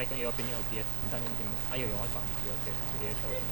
try kong i-open yung OBS. Saan yung team? Ayaw yung bang i-open. OBS open.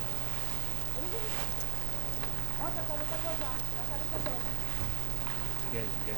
Sige, sige.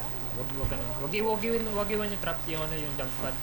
Wag iwan yung traps yung ano yung jump spot.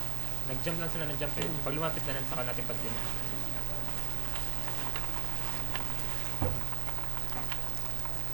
Nag-jump lang sila ng jump eh. Pag lumapit na lang saka natin pag-team.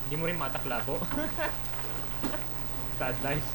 Hindi mo rin mataklabo. Sad life.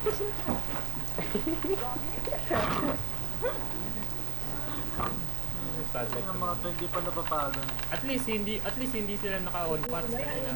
Sad life. Yung mga to hindi pa napapagan. At least hindi sila naka-on paths kanina.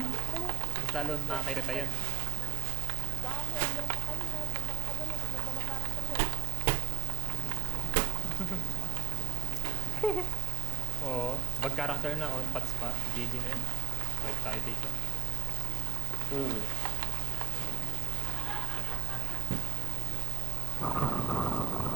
Mas lalo nakakairita yan. Oo, bag character na on paths pa. GG na yun. Fight tayo dito.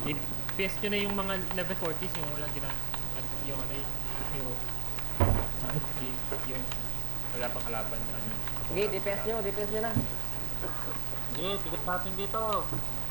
I-PS nyo na yung mga level 40s, yung walang yung ano yung wala pang kalaban ano. Sige, DPS nyo na. Sige, ticket natin dito.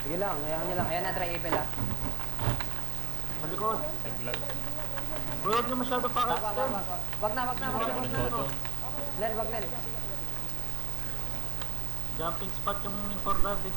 Sige lang, ayaw nyo lang. Ayan na, try Abel ah. Malikod. Nag-lag. Huwag nyo masyado pa Wag na. Wala ko ng todo. Len, wag Len. Jumping spot yung importante.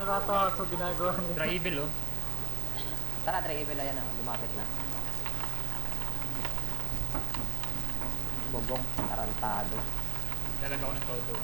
Nakatawa sa ginagawa niya. Try evil oh. Tara, try Abel. Ayan na, lumapit na. Bobok, tarantado. Nalag ako ng todo.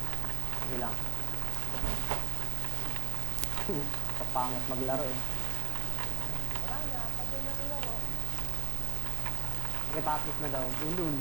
Sige lang. Kapangit maglaro eh. Sige, tapos na daw. Ulul.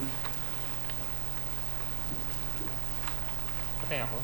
Patay ako.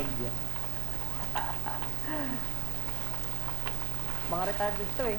Bagyan. Mga retarded to eh.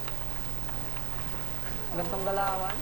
Gantong galawan.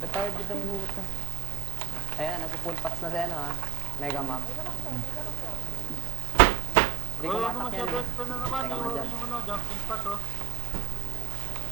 Retarded ang buta. Ayan, nagpo-full packs na siya ano ha. Mega Max. Hindi ko Huwag nyo matak yan masyado eh. extra na naman. Teka nga Huwag dyan. nyo ano, jumping spot oh.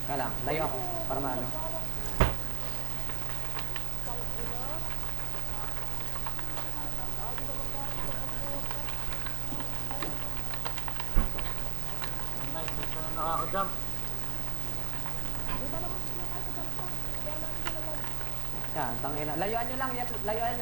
Kaya lang, layo ako. Para maano. Nice, nakaka-jump. Yan, tangina. Layuan nyo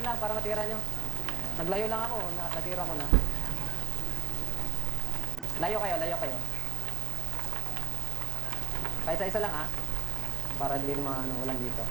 lang para matira nyo. Naglayo lang ako, natira ko na. Layo kayo. Kahit isa lang ha. Para hindi mga ano, ulan dito.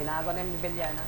Tinago na yung Beliana.